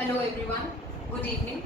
Hello everyone, good evening.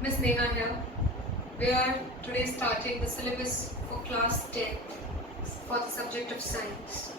Miss Neha here. We are today starting the syllabus for class 10 for the subject of science.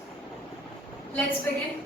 Let's begin.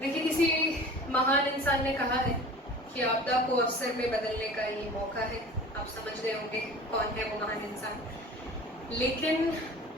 देखिए, किसी महान इंसान ने कहा है कि आपदा को अवसर में बदलने का ये मौका है. आप समझ गए होंगे कौन है वो महान इंसान. लेकिन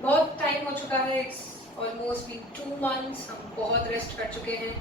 बहुत टाइम हो चुका है. It's almost been 2 months. हम बहुत रेस्ट कर चुके हैं.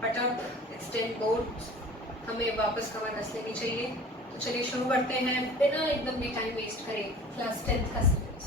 बट अब इट्स 10 बोर्ड, हमें वापस कमर कस लेनी चाहिए. तो चलिए शुरू करते हैं बिना एकदम भी टाइम वेस्ट करें. क्लास 10 का सिलेबस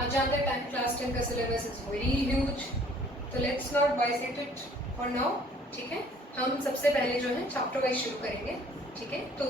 आप जानते हैं. क्लास 10 का सिलेबस इज वेरी ह्यूज. तो let's not bisect it for now. ठीक है, हम सबसे पहले जो है चैप्टर वाइज शुरू करेंगे. ठीक है, तो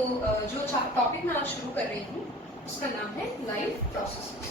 जो टॉपिक मैं आज शुरू कर रही हूँ उसका नाम है लाइफ प्रोसेसेस.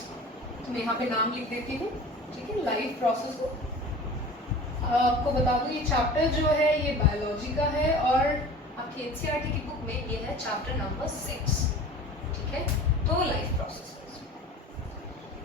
तो मैं यहाँ पे नाम लिख देती हूँ. ठीक है, लाइफ प्रोसेस. आपको बता दूं ये चैप्टर जो है ये बायोलॉजी का है और आपकी एनसीईआरटी की बुक में ये है चैप्टर नंबर 6. ठीक है, तो लाइफ प्रोसेसेस.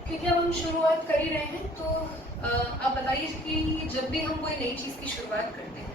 क्योंकि अब हम शुरुआत कर ही रहे हैं तो आप बताइए कि जब भी हम कोई नई चीज़ की शुरुआत करते हैं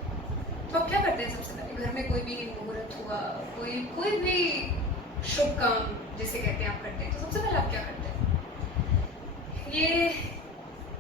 तो आप क्या करते हैं. सबसे पहले घर में कोई भी मुहूर्त हुआ, कोई भी शुभ काम जिसे कहते हैं आप करते हैं, तो सबसे पहले आप क्या करते हैं. ये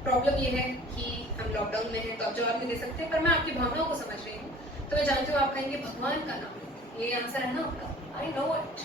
प्रॉब्लम ये है कि हम लॉकडाउन में हैं तो आप जवाब नहीं दे सकते, पर मैं आपकी भावनाओं को समझ रही हूँ. तो मैं जानती हूँ आप कहेंगे भगवान का नाम लेते. ये आंसर है ना आपका. I know it.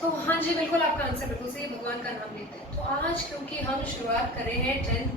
तो हाँ जी, बिल्कुल आपका आंसर बिल्कुल सही. भगवान का नाम लेते हैं. तो आज क्योंकि हम शुरुआत कर रहे हैं 10th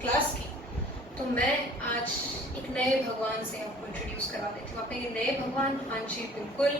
क्लास की, तो मैं आज एक नए भगवान से आपको इंट्रोड्यूस करवा देती हूँ. आप कहेंगे नए भगवान. हाँ जी बिल्कुल,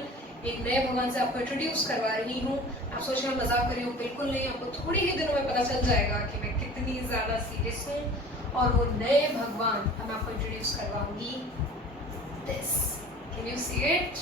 एक नए भगवान से आपको इंट्रोड्यूस करवा रही हूँ. आप सोच रहे हैं मजाक कर रही हूँ. बिल्कुल नहीं, आपको थोड़ी ही दिनों में पता चल जाएगा कि मैं कितनी ज़्यादा सीरियस हूँ. और वो नए भगवान मैं आपको इंट्रोड्यूस करवाऊंगी. This, can you see it?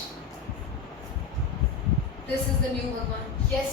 This is the new भगवान. Yes,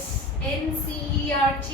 NCERT.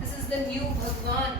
This is the new भगवान.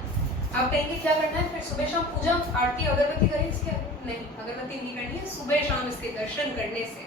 आप कहेंगे क्या करना है फिर? सुबह शाम पूजा आरती अगरबत्ती करें इसके? नहीं, अगरबत्ती नहीं करनी है. सुबह शाम इसके दर्शन करने से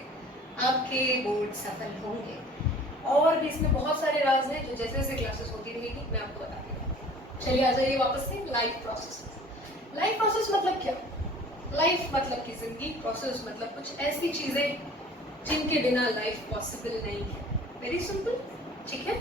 आपके बोर्ड सफल होंगे. और भी इसमें बहुत सारे राज हैं जो जैसे जैसे क्लासेस होती रहेगी मैं आपको बताती रहूँगी. चलिए आ जाइए वापस से. Life process. लाइफ प्रोसेस मतलब क्या? लाइफ मतलब की जिंदगी. प्रोसेस मतलब कुछ ऐसी चीजें जिनके बिना लाइफ पॉसिबल नहीं है. Very simple. ठीक है,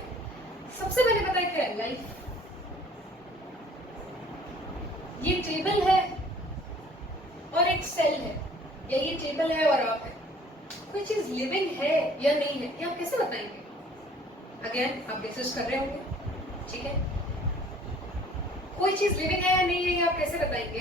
सबसे पहले पता है क्या है लाइफ? ये टेबल है और एक सेल है, या ये टेबल है और आप है. कोई चीज लिविंग है या नहीं है ये आप कैसे बताएंगे? अगेन आप डिस्कस कर रहे होंगे. ठीक है, कोई चीज लिविंग है या नहीं है ये आप कैसे बताएंगे?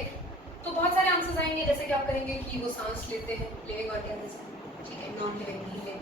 तो बहुत सारे आंसर्स आएंगे. जैसे कि आप कहेंगे कि वो सांस लेते हैं, लिविंग ऑर्गेनिज्म. ठीक है, नॉन लिविंग नहीं लिविंग.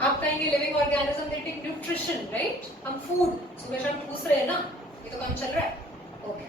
आप कहेंगे living organism they take nutrition, right? हम फूड सुबह शाम पूछ रहे हैं ना, ये तो काम चल रहा है. ओके,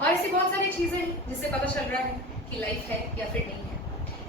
और ऐसी बहुत सारी चीजें हैं जिससे पता चल रहा है कि लाइफ है या फिर नहीं है.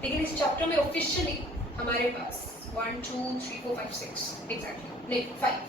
लेकिन इस चैप्टर में ऑफिशियली हमारे पास 1 2 3 4 5 6 एग्जैक्टली नहीं 5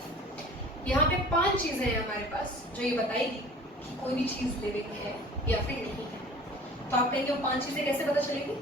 यहाँ पे 5 चीजें हैं हमारे पास जो ये बताएगी कि कोई भी चीज लिविंग है या फिर नहीं है. तो आप कहेंगे वो 5 चीजें कैसे पता चलेगी?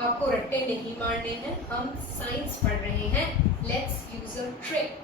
आपको रट्टे नहीं मारने हैं, हम साइंस पढ़ रहे हैं. Let's use a trick.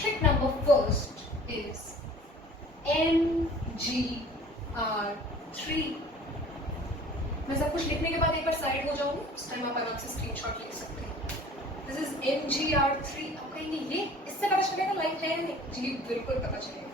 Trick number first is MGR3. मैं सब कुछ लिखने के बाद एक बार साइड हो जाऊंगी, उस टाइम आप आराम से स्क्रीनशॉट ले सकते हैं. This is MGR3. आप कहेंगे ये इससे पता चलेगा लाइफ है या नहीं? जी बिल्कुल पता चलेगा.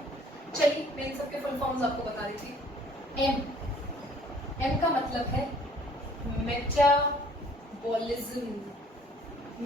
चलिए मैं इन सबके फुल फॉर्म्स आपको बता देती हूँ. M का मतलब है मेटाबॉलिज्म.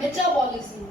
मेटाबॉलिज्म,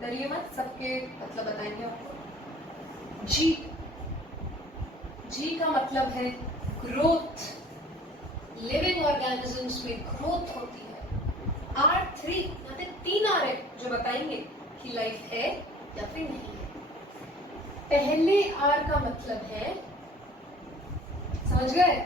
डरिए मत, सबके मतलब बताएंगे आपको. G का मतलब है ग्रोथ. लिविंग ऑर्गेनिजम्स में ग्रोथ होती है. R3, यहाँ पे 3 R है जो बताएंगे कि लाइफ है या फिर नहीं है. पहले R का मतलब है, समझ गए?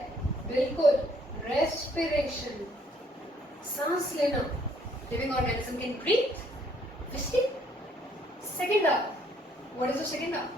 बिल्कुल, रेस्पिरेशन, सांस लेना. Living organism can breathe. Second R, what is the second R?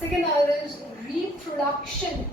Second R is reproduction.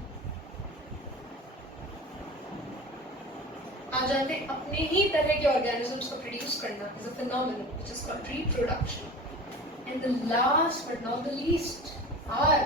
आप जानते हैं अपने ही तरह के ऑर्गेनिजम्स को प्रोड्यूस करना is a phenomenon which is called reproduction. And the last but not the least R,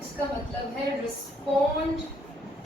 इसका मतलब है रिस्पॉन्ड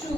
टू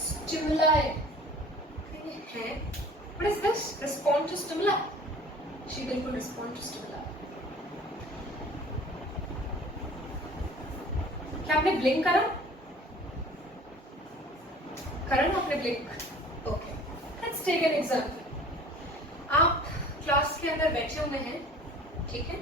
स्टिमुलाई. है What is this? Respond to stimuli. She बिल्कुल respond to stimuli. क्या आपने ब्लिंक करा? करा ना आपने blink? Okay. Let's take an example. आप क्लास के अंदर बैठे हुए हैं, ठीक है?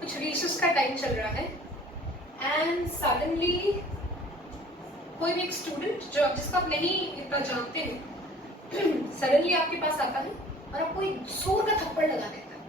कुछ रिसेस का टाइम चल रहा है, एंड सडनली कोई भी एक स्टूडेंट जो जिसको आप नहीं इतना जानते हैं सडनली आपके पास आता है और आपको एक जोर का थप्पड़ लगा देता है,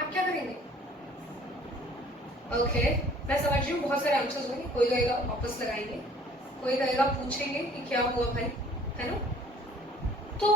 आप क्या करेंगे? ओके, मैं समझ रही हूँ बहुत सारे आंसर्स होंगे, कोई कहेगा वापस लगाएंगे, कोई कहेगा पूछेंगे कि क्या हुआ भाई, है ना? तो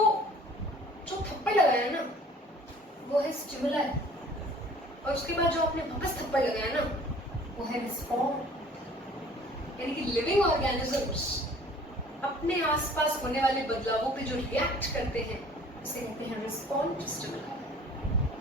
जो थप्पड़ लगाया ना वो है स्टिमुलाई, और उसके बाद जो आपने वापस थप्पड़ लगाया ना वो है रिस्पॉन्ड। यानी कि लिविंग ऑर्गेनिजम्स अपने आसपास होने वाले बदलावों पे जो रिएक्ट करते हैं उसे कहते हैं रिस्पॉन्ड टू स्टिमुलाई।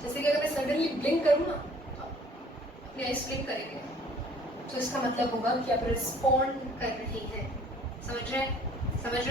जैसे कि अगर मैं सडनली ब्लिंक करूँ ना, अपनी आईज ब्लिंक करेंगे तो इसका मतलब होगा कि आप रिस्पॉन्ड कर रही हैं। समझ रहे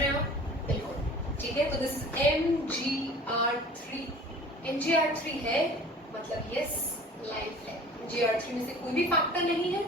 हैं आप? बिल्कुल ठीक है। तो दिस इज MGR3। MGR3 है मतलब यस लाइफ है। MGR3 में से कोई भी फैक्टर नहीं है,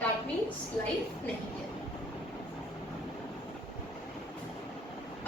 दैट मीन्स लाइफ नहीं है।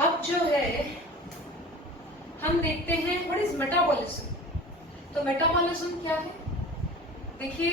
अब जो है हम देखते हैं व्हाट इज मेटाबॉलिज्म। तो मेटाबॉलिज्म क्या है? देखिए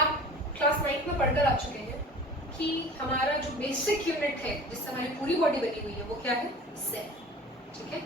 आप क्लास 9 में पढ़कर आ चुके हैं कि हमारा जो बेसिक यूनिट है जिससे हमारी पूरी बॉडी बनी हुई है वो क्या है? सेल। ठीक है,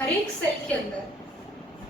हर एक सेल के अंदर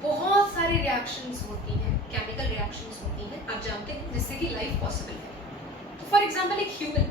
बहुत सारी रिएक्शंस होती हैं, केमिकल रिएक्शंस होती हैं, आप जानते हैं, जिससे कि लाइफ पॉसिबल है। तो फॉर एग्जांपल एक ह्यूमन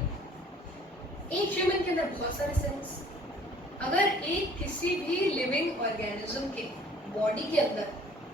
के अंदर बहुत सारे सेल्स। अगर एक किसी भी लिविंग ऑर्गेनिज्म के बॉडी के अंदर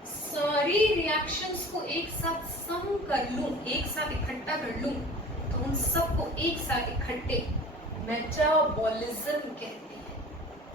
सारी रिएक्शंस को एक साथ सम कर लूं, एक साथ इकट्ठा कर लूं, तो उन सबको एक साथ इकट्ठे मेटाबॉलिज्म कहते हैं।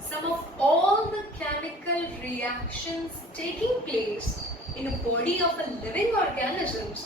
Some of all the chemical reactions taking place in a body of a living organisms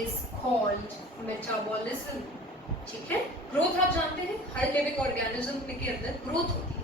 is called metabolism. ठीक है? ग्रोथ आप जानते हैं, हर लिविंग ऑर्गेनिज्म के अंदर ग्रोथ होती है।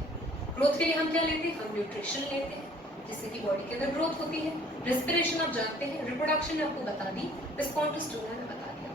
ग्रोथ के लिए हम क्या लेते हैं? हम न्यूट्रिशन लेते हैं जिससे कि बॉडी के अंदर ग्रोथ होती है। रेस्पिरेशन आप जानते हैं, रिप्रोडक्शन ने आपको बता दी, रिस्पॉन्ड टू स्टिमुलाई ने बता दिया।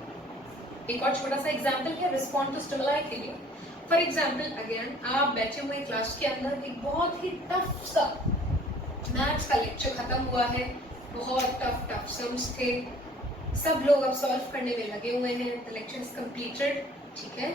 एक और छोटा सा एग्जांपल है रिस्पॉन्ड टू स्टिमुलाई के लिए। फॉर एग्जाम्पल अगेन आप बैठे हुए क्लास के अंदर, एक बहुत ही टफ सा मैथ्स का लेक्चर खत्म हुआ है, बहुत टफ सम्स थे, सब लोग अब सॉल्व करने में लगे हुए हैं, द लेक्चर इज कंप्लीटेड। ठीक है,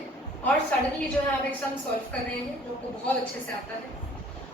और सडनली जो है आप एक सम सॉल्व कर रहे हैं जो आपको बहुत अच्छे से आता है,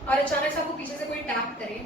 और अचानक से आपको पीछे से कोई टैप करे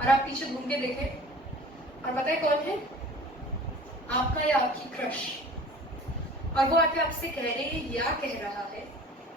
और आप पीछे घूम के देखें और पता है कौन है? आपका या आपकी क्रश। और वो आके आपसे कह रहे हैं या कह रहा है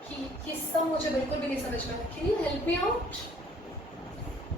कि ये सब मुझे बिल्कुल भी नहीं समझ में आ रहा, can you help me out?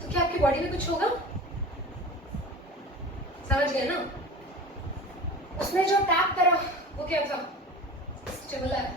तो क्या आपकी बॉडी में कुछ होगा? समझ गए ना? उसने जो टैप करा वो क्या था? स्टिमुलाई।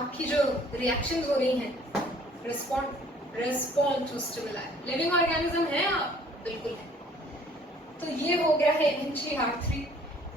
आपकी जो रिएक्शंस हो रही हैं, respond to stimuli. Living organism है आप? बिल्कुल है। तो ये हो गया है MGR3।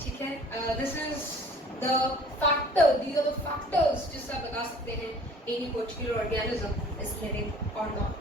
ठीक है, this is the factor, these are the factors जिससे आप बता सकते हैं any particular organism is living or not.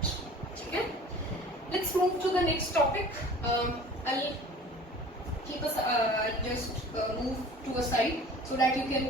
ठीक है, let's move to the next topic. I'll keep us just move to a side so that you can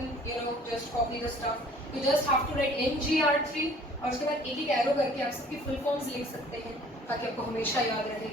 just copy the stuff. You just have to write MGR3 और उसके बाद एक arrow करके आप सबकी full forms लिख सकते हैं ताकि आपको हमेशा याद रहे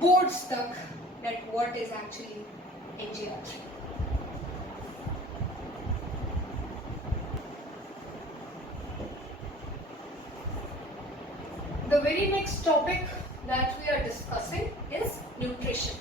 बोर्ड्स तक that what is actually MGR3. The very next topic that we are discussing is nutrition.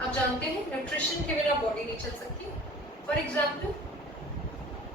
आप जानते हैं न्यूट्रिशन के बिना बॉडी नहीं चल सकती। फॉर एग्जाम्पल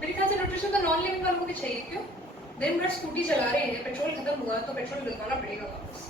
मेरे ख्याल से न्यूट्रिशन तो नॉन लिविंग वालों को भी चाहिए। क्यों? दिन भर स्कूटी चला रहे हैं, पेट्रोल खत्म हुआ तो पेट्रोल डलवाना पड़ेगा वापस।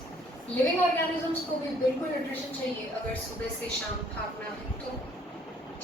लिविंग ऑर्गेनिजम्स को भी बिल्कुल न्यूट्रिशन चाहिए अगर सुबह से शाम भागना है तो।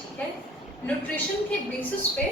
ठीक है, न्यूट्रिशन के बेसिस पे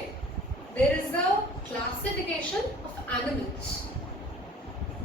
there is a classification of animals.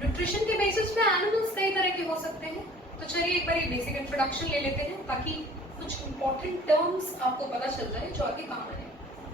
Nutrition के बेसिस पे एनिमल्स कई तरह के हो सकते हैं। तो चलिए एक बार ये बेसिक इंट्रोडक्शन ले लेते हैं ताकि कुछ इंपॉर्टेंट टर्म्स आपको पता चल जाए जो आगे काम आने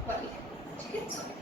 वाली है। ठीक है, सॉरी।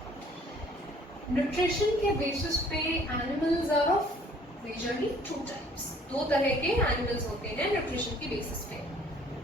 न्यूट्रिशन के बेसिस पे animals are of majorly 2 types. दो तरह के एनिमल्स होते हैं न्यूट्रिशन की बेसिस पे।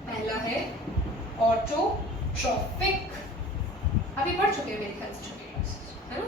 पहला है ऑटोट्रॉफिक, अभी पढ़ चुके हैं मेरे ख्याल से छोटे क्लास, है ना,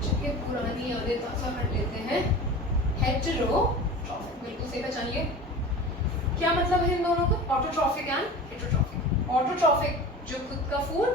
चलिए पुरानी यादें ताज़ा कर लेते हैं। हेटेरोट्रॉफिक, बिल्कुल सही पहचानिए। क्या मतलब है इन दोनों का, ऑटोट्रॉफिक एंड हेटेरोट्रॉफिक। ऑटोट्रॉफिक जो खुद का फूड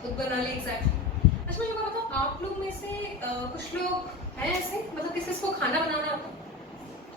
खुद बना ले, एग्जैक्टली। अच्छा मुझे बताओ, आप लोग में से कुछ लोग हैं ऐसे, मतलब किसी को खाना बनाना आता?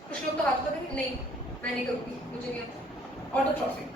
कुछ लोग तो हाथ करेंगे, नहीं मैं नहीं करूँगी, मुझे नहीं आता। ऑटोट्रॉफिक,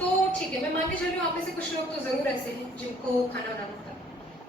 तो ठीक है, मैं मान के चल रही हूँ आप में से कुछ लोग तो जरूर ऐसे हैं जिनको खाना बनाना आता है।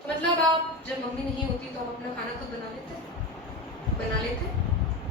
तो मतलब आप जब मम्मी नहीं होती तो आप अपना खाना खुद बना लेते,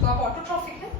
तो आप ऑटोट्रॉफिक हैं।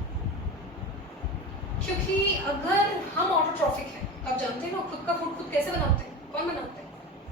क्योंकि अगर हम ऑटोट्रॉफिक हैं तो आप जानते हैं ना खुद का फूड खुद कैसे बनाते हैं, कौन बनाते हैं?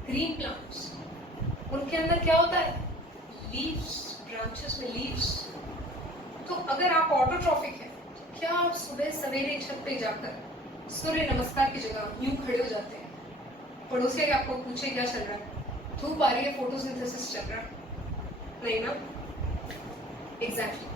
Green plants. उनके अंदर क्या होता है? लीव्स, ब्रांचेस में लीव्स। तो अगर आप ऑटोट्रॉफिक हैं तो क्या आप सुबह सवेरे छत पे जाकर सूर्य नमस्कार की जगह यूं खड़े हो जाते हैं, पड़ोसी आपको पूछे क्या चल रहा है, धूप आ रही है, फोटोसिंथेसिस चल रहा है? नहीं ना, एग्जैक्टली।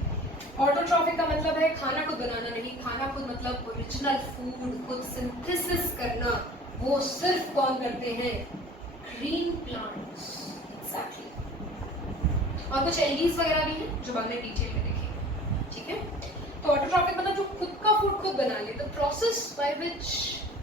ऑटोट्रॉफिक का मतलब है खाना खुद बनाना नहीं, खाना खुद मतलब ओरिजिनल फूड खुद सिंथेसिस करना। वो सिर्फ कौन करते हैं? Green plants, exactly. और कुछ एल्गीज वगैरह भी हैं जो बाद में डिटेल में देखेंगे, ठीक है। तो ऑटोट्रॉफिक मतलब जो खुद का फूड खुद बना ले। The process by which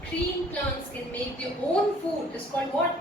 green plants can make their own food is called what?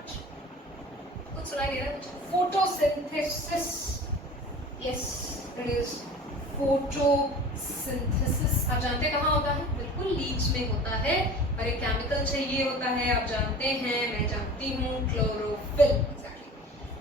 कुछ सुनाई दे रहा है? Photosynthesis. Yes, it is photosynthesis. आप जानते हैं कहाँ होता है? बिल्कुल लीव्स में होता है, और एक केमिकल चाहिए होता है, आप जानते हैं, मैं जानती हूँ, क्लोरोफिल।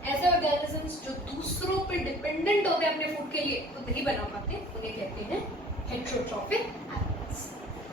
ऐसे ऑर्गेनिजम्स जो दूसरों पर डिपेंडेंट होते हैं अपने फूड के लिए, खुद नहीं बना पाते, उन्हें कहते हैं हेटेरोट्रॉफिक एनिमल्स।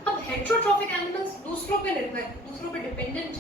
अब हेटेरोट्रॉफिक एनिमल्स दूसरों पे निर्भर, दूसरों पे डिपेंडेंट।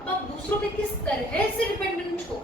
अब आप दूसरों पे किस तरह से डिपेंडेंट हो,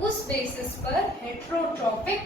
उस बेसिस पर heterotrophic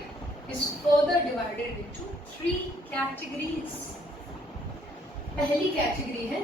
is further divided into 3 categories. पहली कैटेगरी है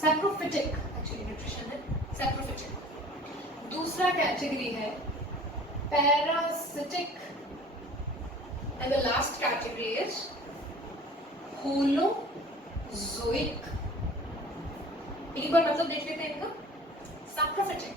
सैप्रोफिटिक, एक्चुअली न्यूट्रिशन है सैप्रोफिटिक। दूसरा कैटेगरी है parasitic, and the last category is holozoic. एक बार मतलब देख लेते हैं इनका। सैप्रोफिटिक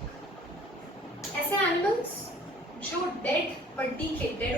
ऐसे एनिमल्स जो डेड और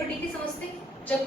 डीके समझते हैं, जब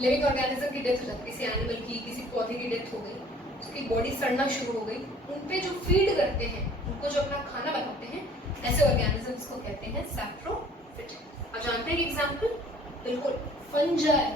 लिविंग ऑर्गेनिज्म की डेथ हो जाती है, किसी एनिमल की, किसी पौधे की डेथ हो गई, उसकी बॉडी सड़ना शुरू हो गई, उन पे जो फीड करते हैं, उनको जो अपना खाना बनाते हैं, ऐसे ऑर्गेनिजम्स को कहते हैं सैप्रोफिटिक। आप जानते हैं एग्जांपल? बिल्कुल, फंजाई।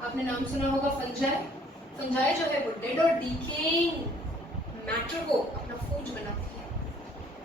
आपने नाम सुना होगा फंजाई। फंजाई जो है वो डेड और डीकेइंग मैटर को अपना फूड बनाती है।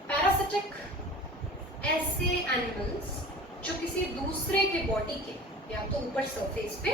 पैरासिटिक ऐसे एनिमल्स जो किसी दूसरे के बॉडी के या तो ऊपर सरफेस पे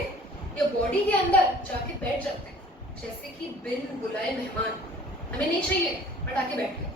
या बॉडी के अंदर जाके बैठ जाते हैं, जैसे कि बिन बुलाए मेहमान, हमें नहीं चाहिए बट आके बैठ गए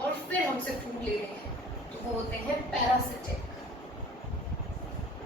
और फिर हमसे फूड ले रहे हैं, तो वो होते हैं पैरासिटिक।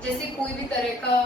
जैसे कोई भी तरह का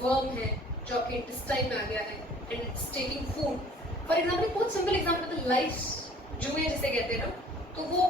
वर्म है जो आपके इंटेस्टाइन में आ गया है and it's taking food. For example, बहुत सिंपल एग्जाम्पल, लाइस जुए जिसे कहते हैं ना, तो वो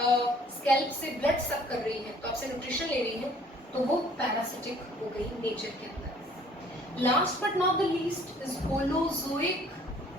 स्कैल्प से ब्लड सक कर रही है, तो आपसे न्यूट्रिशन ले रही है, तो वो पैरासिटिक हो गई नेचर के अंदर। Last but not the least is holozoic.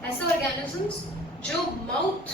ऐसे ऑर्गेनिजम्स जो माउथ,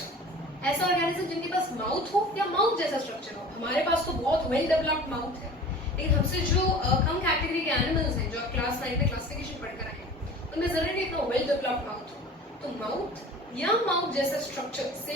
ऐसा ऑर्गेनिज्म जिनके पास माउथ हो या माउथ जैसा स्ट्रक्चर हो। हमारे पास तो बहुत वेल डेवलप्ड माउथ है, लेकिन हमसे जो कम कैटेगरी के एनिमल्स हैं, जो आप क्लास 9 में क्लासिफिकेशन पढ़कर आए हैं, उनमें जरूरी इतना वेल डेवलप्ड माउथ हो। तो माउथ या माउथ जैसा स्ट्रक्चर से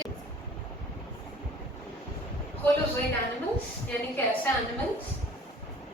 होलोजोइक एनिमल्स, यानी कि ऐसे एनिमल्स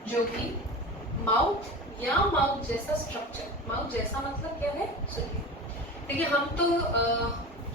जो कि माउथ या माउथ जैसा स्ट्रक्चर, माउथ जैसा मतलब क्या है सुनिए। देखिए, हम तो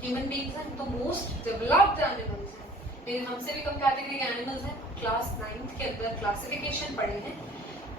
ह्यूमन बीइंग्स हैं, तो मोस्ट डेवलप्ड एनिमल्स हैं, लेकिन हमसे भी कम कैटेगरी के एनिमल्स हैं। क्लास 9 के अंदर क्लासिफिकेशन पढ़े हैं,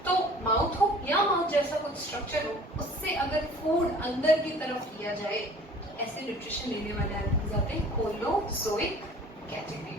तो माउथ हो या माउथ जैसा कुछ स्ट्रक्चर हो, उससे अगर फूड अंदर की तरफ लिया जाए तो ऐसे न्यूट्रिशन लेने वाले एनिमल्स आते हैं होलोजोइक कैटेगरी।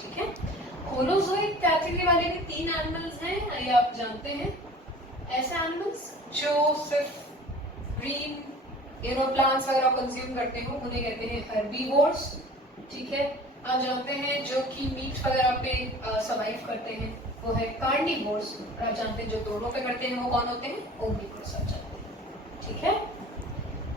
ठीक है, होलोजोइक कैटेगरी वाले भी 3 एनिमल्स हैं, ये आप जानते हैं। ऐसे एनिमल्स जो सिर्फ ग्रीन प्लांट्स वगैरह कंज्यूम करते हो, उन्हें कहते हैं हर्बीवोर्स। ठीक है, आप जानते हैं जो कि मीट वगैरह पे सर्वाइव करते हैं वो है कार्निवोर्स। और आप जानते हैं जो दोनों पे करते हैं वो कौन होते हैं? ओमनिवोर्स। आप जानते हैं, ठीक है।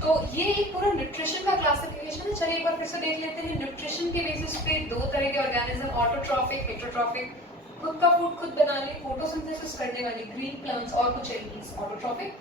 तो ये एक पूरा न्यूट्रिशन का क्लासिफिकेशन है। चलिए एक बार फिर से देख लेते हैं। न्यूट्रिशन के बेसिस पे दो तरह के ऑर्गेनिज्म, ऑटोट्रॉफिक, हेटेरोट्रॉफिक। खुद का फूड खुद बना ले, फोटोसिंथेसिस करने वाली ग्रीन प्लांट्स और कुछ एलिमेंट्स ऑटोट्रॉफिक।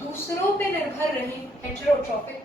दूसरों पे निर्भर रहे हेटेरोट्रॉफिक।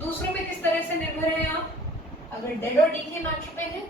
दूसरों पे किस तरह से निर्भर है आप? अगर डेड और डीके मैटर पे है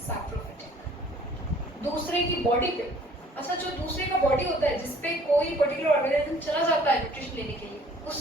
सैप्रोफिटिक। दूसरे की बॉडी पे, अच्छा जो दूसरे का बॉडी होता है जिसपे कोई पर्टिकुलर ऑर्गेनिज्म चला जाता है न्यूट्रिशन लेने के लिए, उस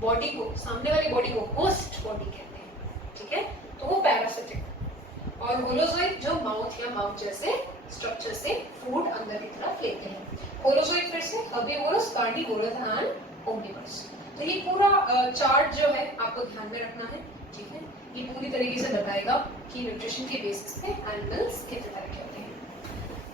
बॉडी को, सामने वाली बॉडी को होस्ट बॉडी कहते हैं, ठीक है। तो वो पैरासिटिक। और होलोजोइक जो माउथ या माउथ जैसे स्ट्रक्चर से फूड अंदर की तरफ लेते हैं। होलोजोइक फिर से हर्बीवोरस, कार्निवोरस एंड ओमनिवोरस। तो ये पूरा चार्ट जो है आपको ध्यान में रखना है, ठीक है। ये पूरी तरीके से बताएगा कि न्यूट्रिशन के बेसिस पे एनिमल्स कितने तरह के होते हैं,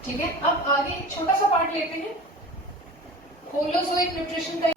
ठीक है। अब आगे एक छोटा सा पार्ट लेते हैं होलोजोइक न्यूट्रिशन का।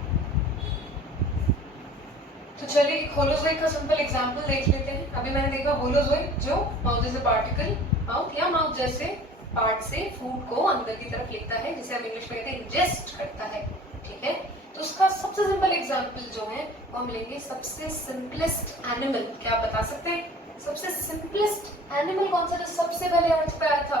तो चलिए होलोजोइक का सिंपल एग्जांपल देख लेते हैं। अभी मैंने देखा होलोजोइक जो माउथ जैसे पार्टिकल, माउथ या माउथ जैसे पार्ट से फूड को अंदर की तरफ लेता है, जिसे हम इंग्लिश में कहते हैं इंजेस्ट करता है, ठीक है। तो उसका सबसे सिंपल एग्जांपल जो है वो हम लेंगे सबसे सिंपलेस्ट एनिमल। क्या आप बता सकते हैं सबसे सिंपलेस्ट एनिमल कौन सा जो सबसे पहले अर्थ पे आया था?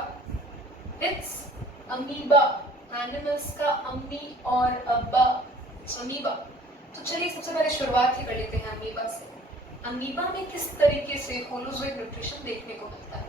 It's amoeba. एनिमल्स का अम्मी और अब्बा, अमीबा। तो चलिए सबसे पहले शुरुआत ही कर लेते हैं अमीबा से। अमीबा में किस तरीके से होलोजोइक न्यूट्रिशन देखने को मिलता है,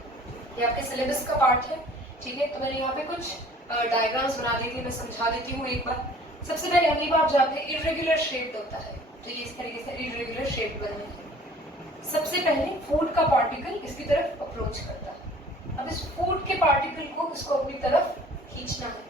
ये आपके सिलेबस का पार्ट है, ठीक है। तो मैंने यहाँ पे कुछ डायग्राम्स बना दी थी, मैं समझा देती हूँ एक बार। सबसे पहले अमीबा आप जानते हैं इरेगुलर शेप्ड होता है, तो ये इस तरीके से इरेगुलर शेप्ड बना है। सबसे पहले फूड का पार्टिकल इसकी तरफ अप्रोच करता है। अब इस फूड के पार्टिकल को इसको अपनी तरफ खींचना है,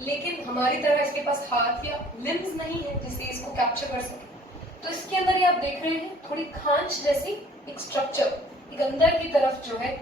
लेकिन हमारी तरह इसके पास हाथ या लिम्स नहीं है जिससे इसको कैप्चर कर सके। तो इसके अंदर ये आप देख रहे हैं थोड़ी खांच जैसी एक स्ट्रक्चर, एक अंदर की तरफ जो है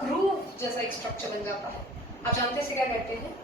ग्रूव जैसा एक स्ट्रक्चर बन जाता है। आप जानते हैं इसे क्या कहते हैं?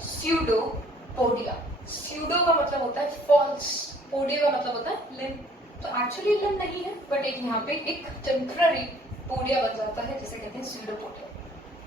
स्यूडोपोडिया। स्यूडो का मतलब होता है फॉल्स, पोडिया का मतलब होता है लिम्ब। तो एक्चुअली लिम्ब नहीं है, बट एक यहाँ पे एक टेम्पररी पोडिया बन जाता है जिसे कहते हैं स्यूडोपोडिया।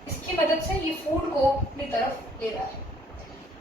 इसकी मदद से ये फूड को अपनी तरफ ले रहा है।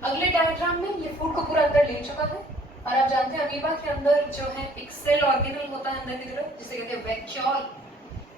अगले डायग्राम में ये फूड को पूरा अंदर ले चुका है। और आप जानते हैं अमीबा के अंदर जो है एक सेल ऑर्गेनल होता है अंदर की तरफ जिसे कहते हैं वैक्यूल।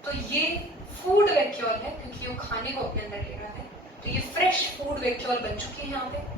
तो ये फूड वैक्यूल है क्योंकि वो खाने को अपने अंदर ले रहा है। तो ये फ्रेश फूड वैक्यूल बन चुकी है। यहाँ पे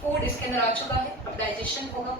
फूड इसके अंदर आ चुका है, अब डाइजेशन होगा।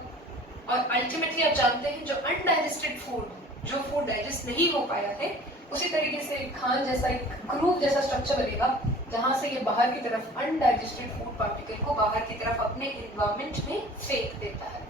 और अल्टीमेटली आप जानते हैं जो अनडाइजेस्टेड फूड, जो फूड डाइजेस्ट नहीं हो पाया है, उसी तरीके से खान जैसा एक ग्रूव जैसा स्ट्रक्चर बनेगा जहां से ये बाहर की तरफ अनडाइजेस्टेड फूड पार्टिकल को बाहर की तरफ अपने एनवायरमेंट में फेंक देता है।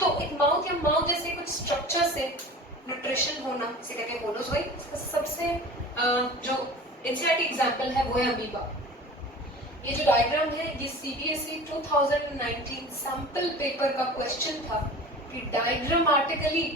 तो एक माउथ या माउथ जैसे कुछ स्ट्रक्चर से न्यूट्रिशन होना इसे कहते हैं होलोजोइक। इसका सबसे जो एनसीईआरटी एग्जांपल है वो है अमीबा। ये जो डायग्राम है ये सीबीएसई 2019 सैंपल पेपर का क्वेश्चन था कि डायग्रामेटिकली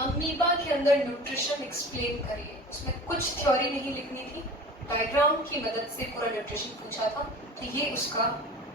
अमीबा के अंदर न्यूट्रिशन एक्सप्लेन करिए। उसमें कुछ थ्योरी नहीं लिखनी थी, डायग्राम की मदद से पूरा न्यूट्रिशन पूछा था। तो ये उसका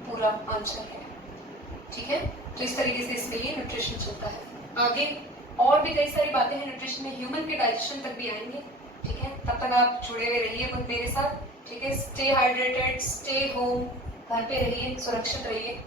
पूरा आंसर है, ठीक है। तो इस तरीके से इसके लिए न्यूट्रिशन चलता है। आगे और भी कई सारी बातें हैं न्यूट्रिशन में, ह्यूमन के डाइजेशन तक भी आएंगे, ठीक है। तब तक आप जुड़े हुए रहिए मेरे साथ, ठीक है। स्टे हाइड्रेटेड, स्टे होम, घर पे रहिए, सुरक्षित रहिए।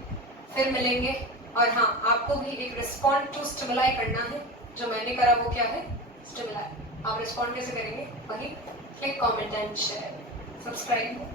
फिर मिलेंगे। और हाँ, आपको भी एक रिस्पॉन्ड टू स्टिमुलाई करना है। जो मैंने करा वो क्या है? स्टिमुलाई। आप रिस्पॉन्ड कैसे करेंगे? वही click, comment and share, subscribe.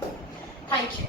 Thank you.